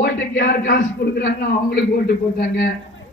ஓட்டுக்கு யார் காசு கொடுக்குறாங்க அவங்களுக்கு ஓட்டு போட்டாங்க.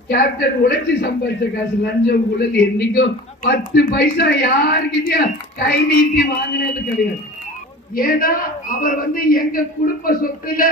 கேப்டன் உழைச்சி சம்பாதிச்ச காசு லஞ்சம் ஊழல் என்னைக்கும் 10 பைசா யாருக்கிட்டயும் கை நீட்டி வாங்கினது கிடையாது. ஏன்னா அவர் எங்க குடும்ப சொத்துல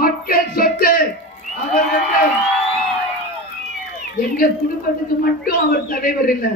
மக்கள் சொத்து. அவர் எங்க குடும்பத்துக்கு மட்டும் அவர் தலைவர் இல்ல,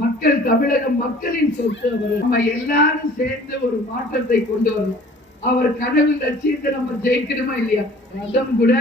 மக்கள், தமிழக மக்களின் சொத்து அவர். நம்ம எல்லாரும் சேர்ந்து ஒரு மாற்றத்தை கொண்டு வரணும். அவர் கனவு லட்சியத்தை நம்ம ஜெயிக்கணுமா இல்லையா? ரதம் கூட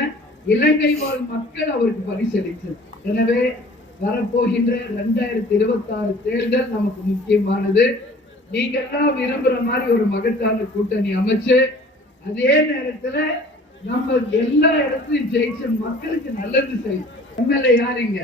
இலங்கை வாழ் மக்கள் அவருக்கு பரிசளித்தது. எனவே வரப்போகின்ற 2026 தேர்தல் நமக்கு முக்கியமானது. நீங்க எல்லாம் விரும்புற மாதிரி ஒரு மகத்தான கூட்டணி அமைச்சு, அதே நேரத்துல நம்ம எல்லா இடத்துலயும் ஜெயிச்ச மக்களுக்கு நல்லது செய்யும். எம்எல்ஏ யாருங்க?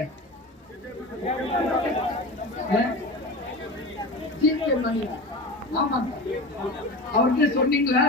ஆமா, அவர்கிட்ட சொன்னீங்களா?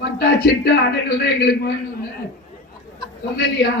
பட்டா சிட்டா அடைகள் எங்களுக்கு வேணும்னு சொல்லலையா?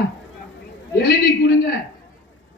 எழுதி கொடுங்க.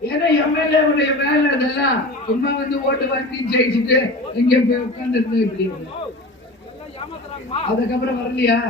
ஏன்னா எம்எல்ஏ உடைய வேலை அதெல்லாம். சும்மா ஓட்டு வாங்கி ஜெயிச்சுட்டு எங்க போய் உட்கார்ந்து இருந்தா இப்படி அதுக்கப்புறம் வரலையா?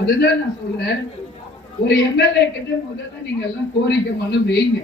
அதுதான் நான் சொல்றேன். ஒரு எம்எல்ஏ கிட்ட முதல்ல நீங்க எல்லாம் கோரிக்கை மனு வைங்க.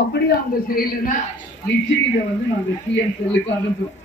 அப்படி அவங்க செய்யலைன்னா நிச்சயம் இதை நாங்க சிஎம் செல்லுக்கு அனுப்புவோம்.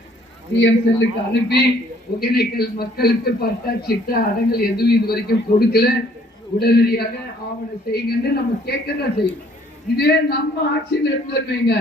சிஎம் செல்லுக்கு அனுப்பி ஒகேனக்கல் மக்களுக்கு பட்டா சிட்டா அடங்கல் எதுவும் இது வரைக்கும் கொடுக்கல, உடனடியாக ஆவணம் செய்யுங்கன்னு நம்ம கேட்கதான் செய்யும். இதே நம்ம ஆட்சியில் இருந்துருவீங்க,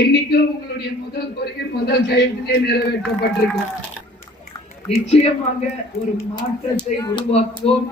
என்னைக்கும் உங்களுடைய முதல் கோரிக்கை முதல் கையெழுத்திலே நிறைவேற்றப்பட்டிருக்கும். நிச்சயமாக ஒரு மாற்றத்தை உருவாக்குவோம்.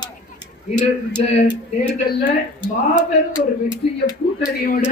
இந்த தேர்தலில் மாபெரும் ஒரு வெற்றிய கூட்டணியோட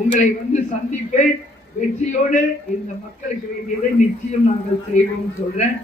உங்களை சந்திப்பேன். வெற்றியோடு இந்த மக்களுக்கு வேண்டியதை நிச்சயம் நாங்கள் செய்வோம் சொல்றேன்.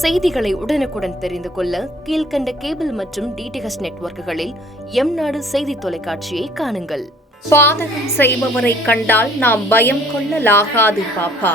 செய்திகளை உடனுக்குடன் தெரிந்து கொள்ள கீழ்கண்ட கேபிள் மற்றும் டிடிஎச் நெட்வொர்க்குகளில் எம்நாடு செய்தி தொலைக்காட்சியை காணுங்கள். பாதகம் செய்பவரை கண்டால் நாம் பயம் கொள்ளலாகாது பாப்பா.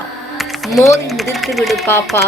மோதி மிதித்துவிடு பாப்பா,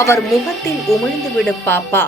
அவர் முகத்தில் உமிழ்ந்துவிடு பாப்பா.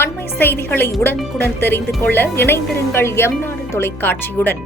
அண்மை செய்திகளை உடனுக்குடன் தெரிந்து கொள்ள இணைந்திருங்கள் எம்நாடு தொலைக்காட்சியுடன்.